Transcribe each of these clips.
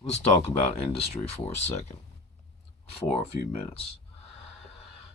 Let's talk about industry for a second, for a few minutes.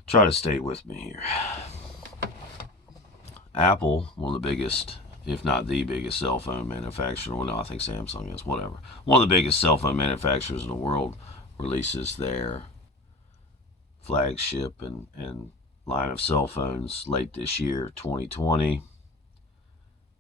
Try to stay with me here. Apple, one of the biggest, if not the biggest cell phone manufacturer, well, no, I think Samsung is, whatever. One of the biggest cell phone manufacturers in the world releases their flagship and line of cell phones late this year, 2020,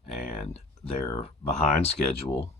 and they're behind schedule.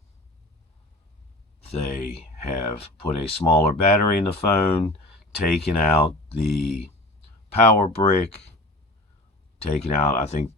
They have put a smaller battery in the phone, taken out the power brick, taken out, I think,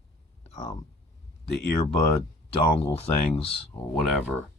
the earbud dongle things or whatever,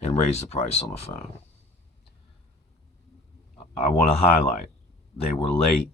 and raised the price on the phone. I want to highlight they were late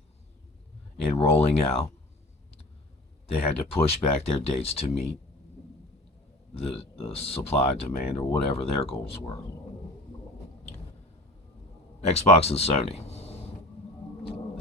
in rolling out. They had to push back their dates to meet the supply, demand, or whatever their goals were. Xbox and Sony,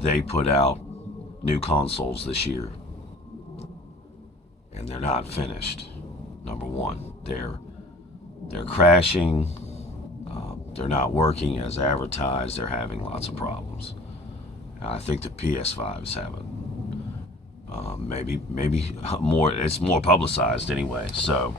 they put out new consoles this year, and they're not finished. Number one, they're crashing. They're not working as advertised. They're having lots of problems. And I think the PS5 is having maybe more. It's more publicized anyway. So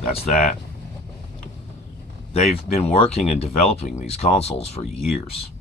that's that. They've been working and developing these consoles for years,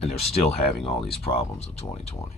and they're still having all these problems in 2020.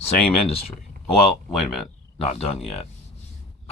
Same industry. Well, wait a minute. Not done yet.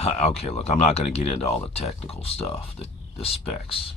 Okay, look, I'm not going to get into all the technical stuff, the specs.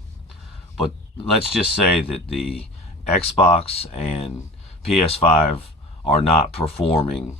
But let's just say that the Xbox and PS5 are not performing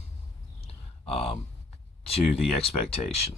to the expectation,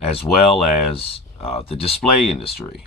as well as the display industry.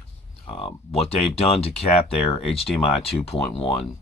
What they've done to cap their HDMI 2.1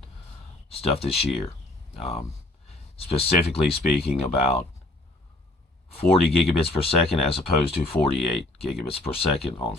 stuff this year, specifically speaking about 40 gigabits per second as opposed to 48 gigabits per second on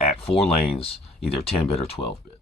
at four lanes, either 10-bit or 12-bit.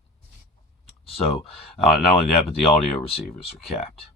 So not only that, but the audio receivers are capped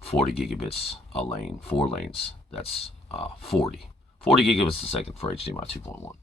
40 gigabits a lane, four lanes. That's 40 gigabits a second for HDMI 2.1.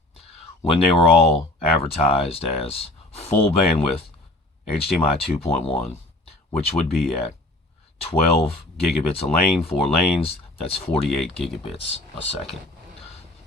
When they were all advertised as full bandwidth HDMI 2.1, which would be at 12 gigabits a lane, four lanes, that's 48 gigabits a second.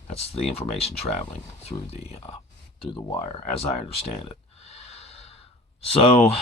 That's the information traveling through the wire, as I understand it. So,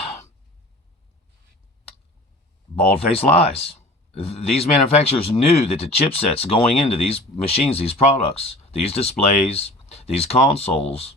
bald-faced lies. These manufacturers knew that the chipsets going into these machines, these products, these displays, these consoles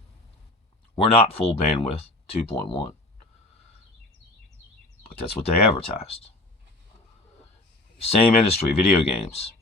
were not full bandwidth 2.1. But that's what they advertised. Same industry, video games.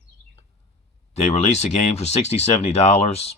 They release a game for $60, $70,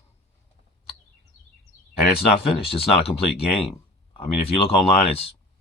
and it's not finished. It's not a complete game. I mean, if you look online,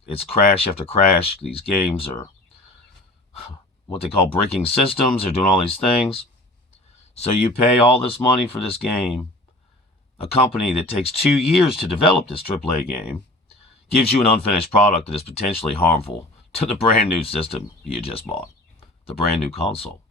it's crash after crash. These games are what they call breaking systems. They're doing all these things. So you pay all this money for this game. A company that takes 2 years to develop this AAA game gives you an unfinished product that is potentially harmful to the brand new system you just bought, the brand new console,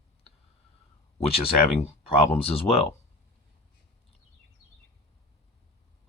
which is having problems as well.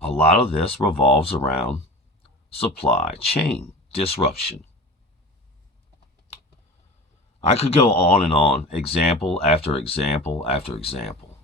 A lot of this revolves around supply chain disruption. I could go on and on, example after example after example.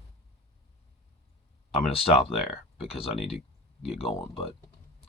I'm going to stop there because I need to get going, but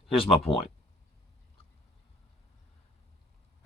here's my point.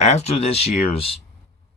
After this year's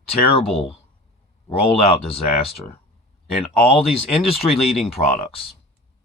terrible rollout disaster and all these industry-leading products,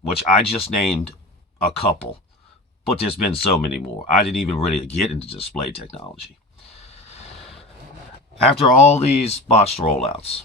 which I just named a couple, but there's been so many more. I didn't even really get into display technology. After all these botched rollouts,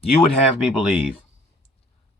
you would have me believe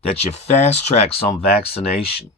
that you fast-tracked some vaccination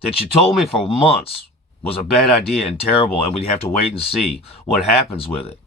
that you told me for months was a bad idea and terrible, and we'd have to wait and see what happens with it.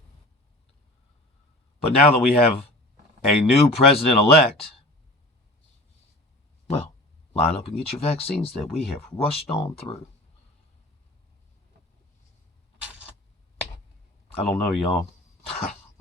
But now that we have a new president-elect, well, line up and get your vaccines that we have rushed on through. I don't know, y'all.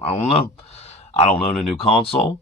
I don't know. I don't own a new console.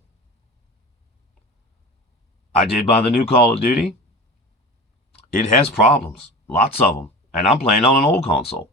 I did buy the new Call of Duty. It has problems, lots of them, and I'm playing on an old console.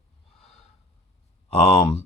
I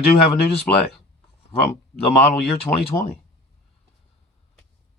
do have a new display from the model year 2020.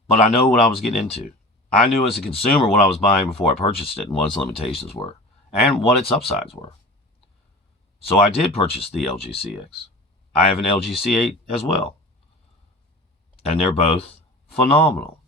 But I know what I was getting into. I knew as a consumer what I was buying before I purchased it and what its limitations were and what its upsides were. So I did purchase the LG CX. I have an LG C8 as well. And they're both phenomenal.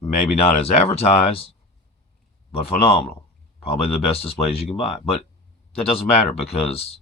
Maybe not as advertised, but phenomenal. Probably the best displays you can buy. But that doesn't matter because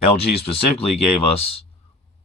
LG specifically gave us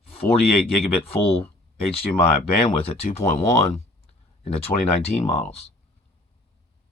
48 gigabit full HDMI bandwidth at 2.1 in the 2019 models.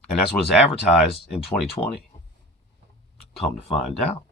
And that's what is advertised in 2020. Come to find out,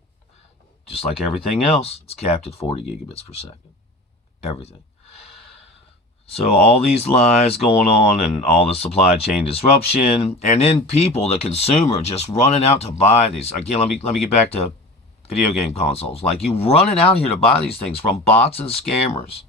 just like everything else, it's capped at 40 gigabits per second. Everything. So all these lies going on and all the supply chain disruption, and then people, the consumer, just running out to buy these. Again, let me get back to video game consoles. Like, you running out here to buy these things from bots and scammers.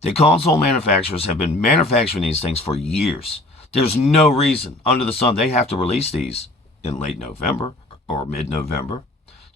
The console manufacturers have been manufacturing these things for years. There's no reason under the sun they have to release these in late November or mid-November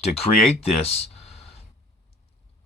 to create this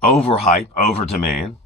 overhype, over-demand.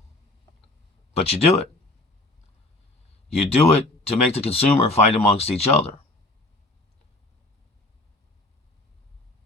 But you do it. You do it to make the consumer fight amongst each other.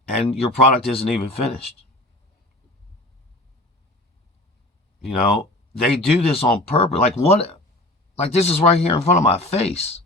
And your product isn't even finished. You know, they do this on purpose. Like, what? Like, this is right here in front of my face.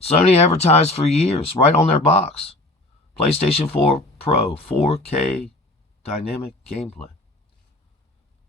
Sony advertised for years, right on their box. PlayStation 4 Pro, 4K dynamic gameplay.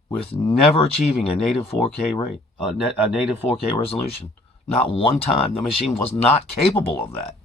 With never achieving a native 4K rate, a native 4K resolution. Not one time. The machine was not capable of that.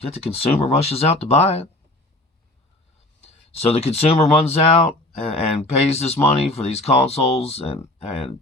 Yet the consumer rushes out to buy it. So the consumer runs out and pays this money for these consoles, and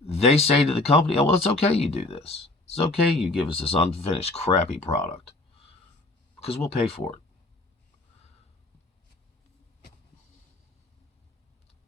they say to the company, oh, well, it's okay you do this. It's okay you give us this unfinished, crappy product because we'll pay for it.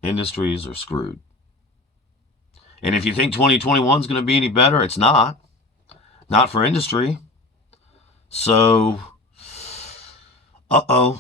Industries are screwed. And if you think 2021 is going to be any better, it's not. Not for industry. So, yeah,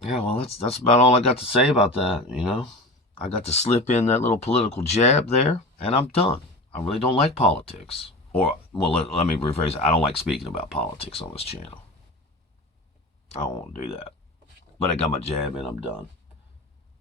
well, that's about all I got to say about that, you know. I got to slip in that little political jab there, and I'm done. I really don't like politics. Or, well, let me rephrase it. I don't like speaking about politics on this channel. I don't want to do that. But I got my jab in, I'm done.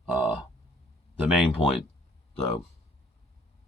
The main point, though,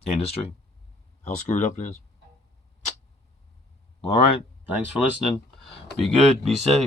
industry, how screwed up it is. All right, thanks for listening. Be good, be safe.